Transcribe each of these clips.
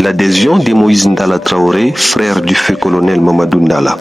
L'adhésion de Moïse Ndala Traoré, frère du feu colonel Mamadou Ndala,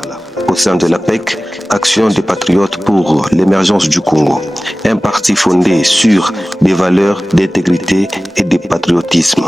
au sein de l'APEC, Action des patriotes pour l'émergence du Congo, un parti fondé sur des valeurs d'intégrité et de patriotisme.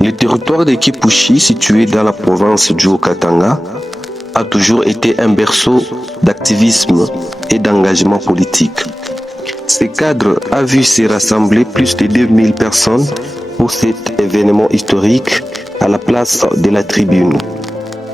Le territoire de Kipushi, situé dans la province du Haut-Katanga, a toujours été un berceau d'activisme et d'engagement politique. Ce cadre a vu se rassembler plus de 2000 personnes pour cet événement historique à la place de la tribune.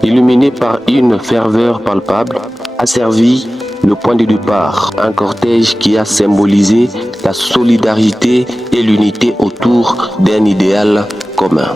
Illuminé par une ferveur palpable, a servi le point de départ, un cortège qui a symbolisé la solidarité et l'unité autour d'un idéal commun.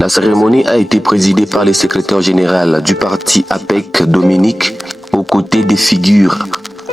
La cérémonie a été présidée par le secrétaire général du parti APEC, Dominique, aux côtés des figures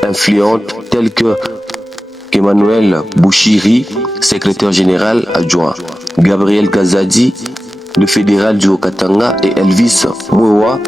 influentes telles que Emmanuel Bouchiri, secrétaire général adjoint, Gabriel Kazadi, le fédéral du Haut-Katanga, et Elvis Mwewa,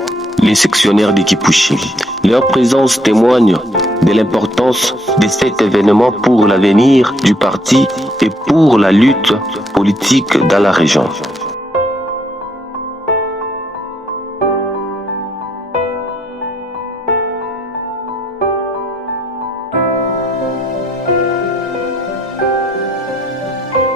les sectionnaires de Kipushi. Leur présence témoigne de l'importance de cet événement pour l'avenir du parti et pour la lutte politique dans la région.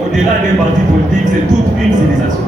Au-delà des partis politiques, c'est toute une civilisation.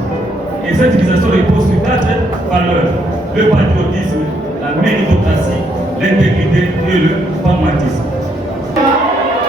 Et cette civilisation repose sur 4 valeurs: le patriotisme, la méritocratie, l'intégrité et le pragmatisme.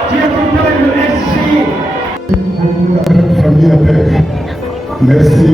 Qui accompagne le SG. Merci.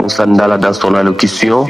Moussa Ndala, dans son allocution,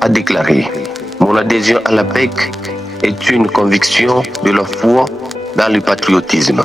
a déclaré: mon adhésion à l'APEC est une conviction de la foi dans le patriotisme,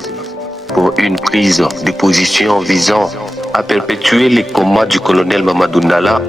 pour une prise de position visant à perpétuer les combats du colonel Mamadou Ndala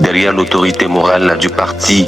derrière l'autorité morale du parti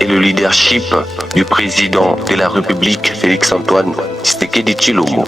et le leadership du président de la République, Félix-Antoine Tshisekedi Tshilombo.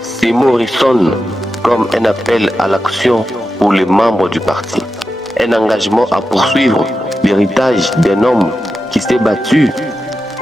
Ces mots résonnent comme un appel à l'action pour les membres du parti, un engagement à poursuivre l'héritage d'un homme qui s'est battu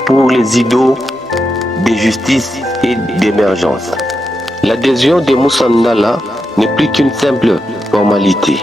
pour les idéaux de justice et d'émergence. L'adhésion de Moussa Ndala n'est plus qu'une simple formalité.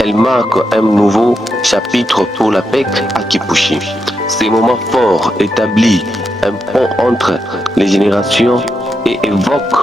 Elle marque un nouveau chapitre pour l'APEC à Kipushi. Ce moment fort établit un pont entre les générations et évoque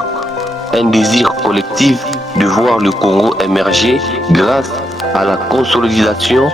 un désir collectif de voir le Congo émerger grâce à la consolidation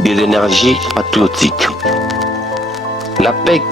des énergies patriotiques. La PEC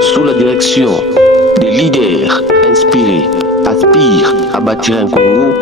sous la direction des leaders inspirés aspirent à bâtir un Congo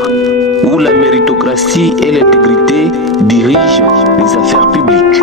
où la méritocratie et l'intégrité dirigent les affaires publiques.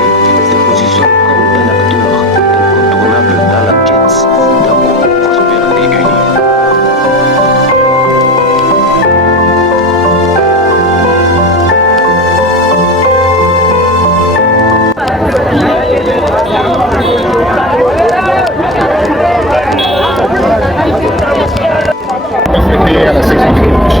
À la section de Kouchi.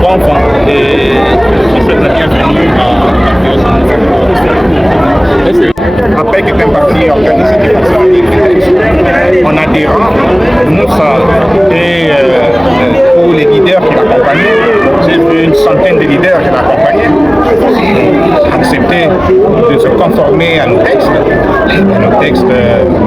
Bon enfant, et je souhaite la bienvenue à APEC est un parti organisé en adhérant, Moussa et pour les leaders qui l'accompagnaient, j'ai vu une centaine de leaders qui l'accompagnaient, accepter de se conformer à nos textes. Nos textes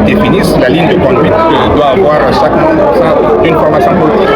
définissent la ligne de conduite que doit avoir chaque membre d'une formation politique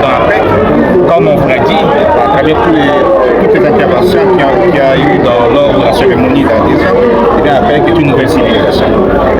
dans APEC, comme on vous l'a dit, à travers toutes les interventions qu'il y a eu lors de la cérémonie d'adhésion, APEC est une nouvelle civilisation.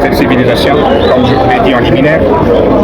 Cette civilisation, comme je vous l'ai dit en liminaire,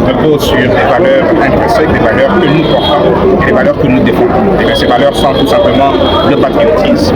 repose sur des valeurs intrinsèques, des valeurs que nous portons et des valeurs que nous défendons. Et ces valeurs sont tout simplement le patriotisme,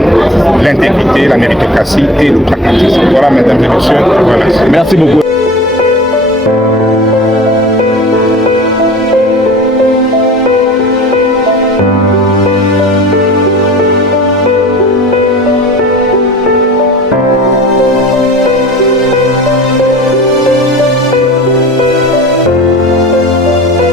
l'intégrité, la méritocratie et le pragmatisme. Voilà, mesdames et messieurs, voilà. Merci beaucoup.